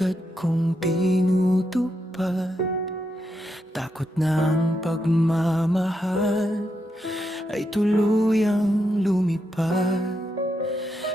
agad kong tinutupad. Takot na ang pagmamahal ay tuluyang lumipad.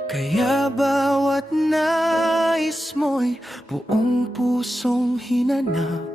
Kaya bawat nais mo'y buong pusong hinanap,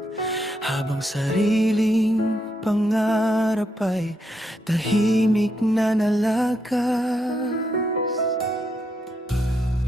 habang sariling pangarap ay tahimik na nalagas.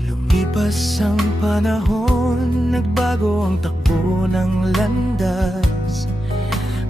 Lumipas ang panahon, nagbago ang takbo ng landas.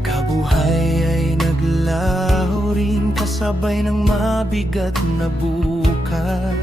Kabuhay ay naglaho rin kasabay ng mabigat na bukas.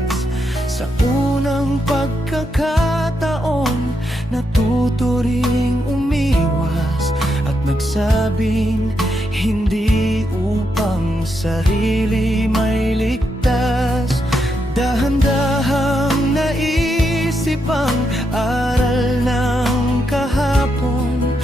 Sa unang pagkakataon, natuto ring umiwas at nagsabing hindi upang sarili may ligtas. Dahan-dahang naisip ang aral ng kahapon,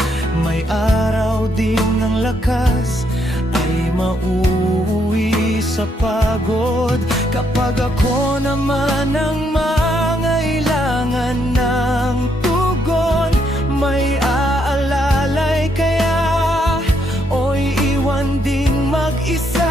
may araw din ng lakas ay mauuwi sa pagod. Kapag ako naman ang mangailangan ng tugon, may aalalay kaya o'y iwan ding mag-isa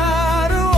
roon.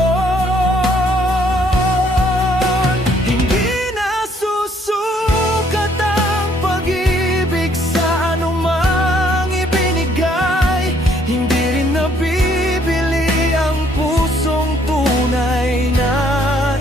Hindi na susukat ang pag-ibig sa anumang ibinigay, hindi rin nabibili ang pusong tunay na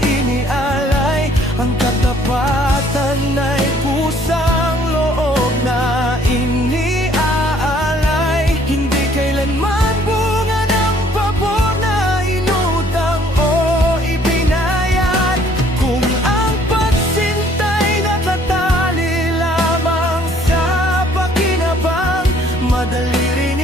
inialay. Ang katapatan ay kusang loob na iniaalay, hindi kailanman bunga ng pabor na inutang o ibinayad. Kung ang pagsinta'y nakatali lamang sa pakinabang, madali rin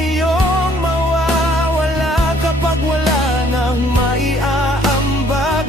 iyong mawawala kapag wala nang maiaambag.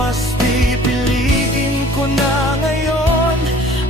Mas pipiliin ko na ngayon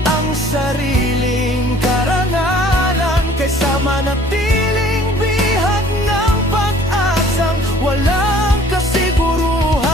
ang sariling karangalan kaysa manatiling bihag ng pag-asang walang kasiguruhan.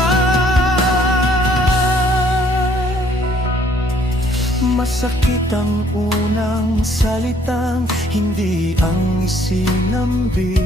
Masakit ang unang salitang hindi ang isinambit,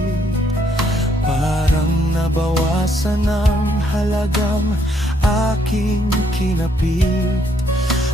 parang nabawasan ang halagang aking kinapit.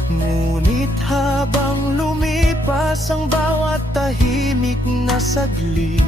Ngunit habang lumipas ang bawat tahimik na saglit,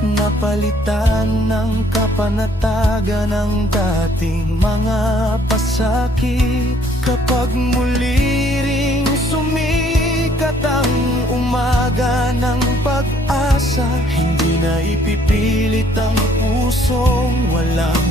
napalitan ng kapanatagan ng dating mga pasakit. Kapag muli ring sumikat ang umaga ng pag-asa, hindi na ipipilit ang pusong walang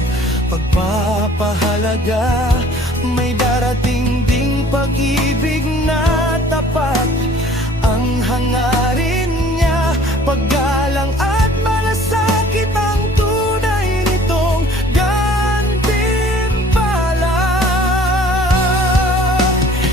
pagpapahalaga. May darating ding pag-ibig na tapat, ang hangarin niya paggalang at malasakit ang tunay nitong gantimpala.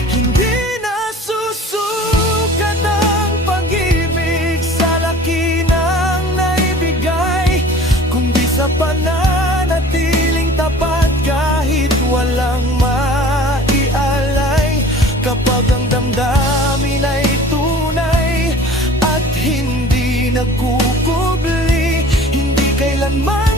Hindi na susukat ang pag-ibig sa laki ng naibigay, kundi sa pananatiling tapat kahit walang maialay. Kapag ang damdamin ay tunay at hindi nagkukubli, hindi kailanman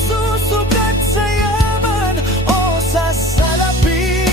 susukat sa yaman o sa salapi.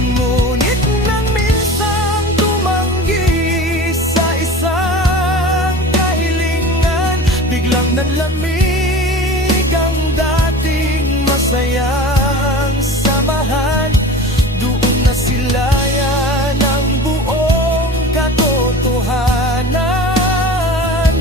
Ngunit nang minsang tumanggi sa isang kahilingan, biglang nanlamig ang dating masayang samahan. Doon na silayan ang buong katotohanan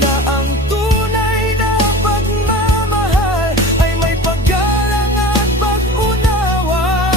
na ang tunay na pagmamahal ay may paggalang at pag-unawa.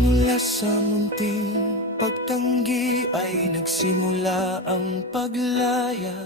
Mula sa munting pagtanggi ay nagsimula ang paglaya.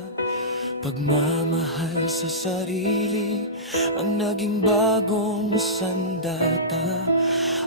Pagmamahal sa sarili ang naging bagong sandata,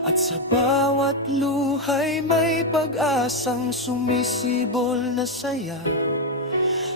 at sa bawat luhay may pag-asang sumisibol na saya.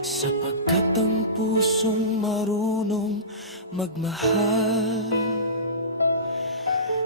Sapagkat ang pusong marunong magmahal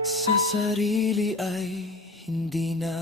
sa sarili ay hindi na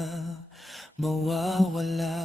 mawawala.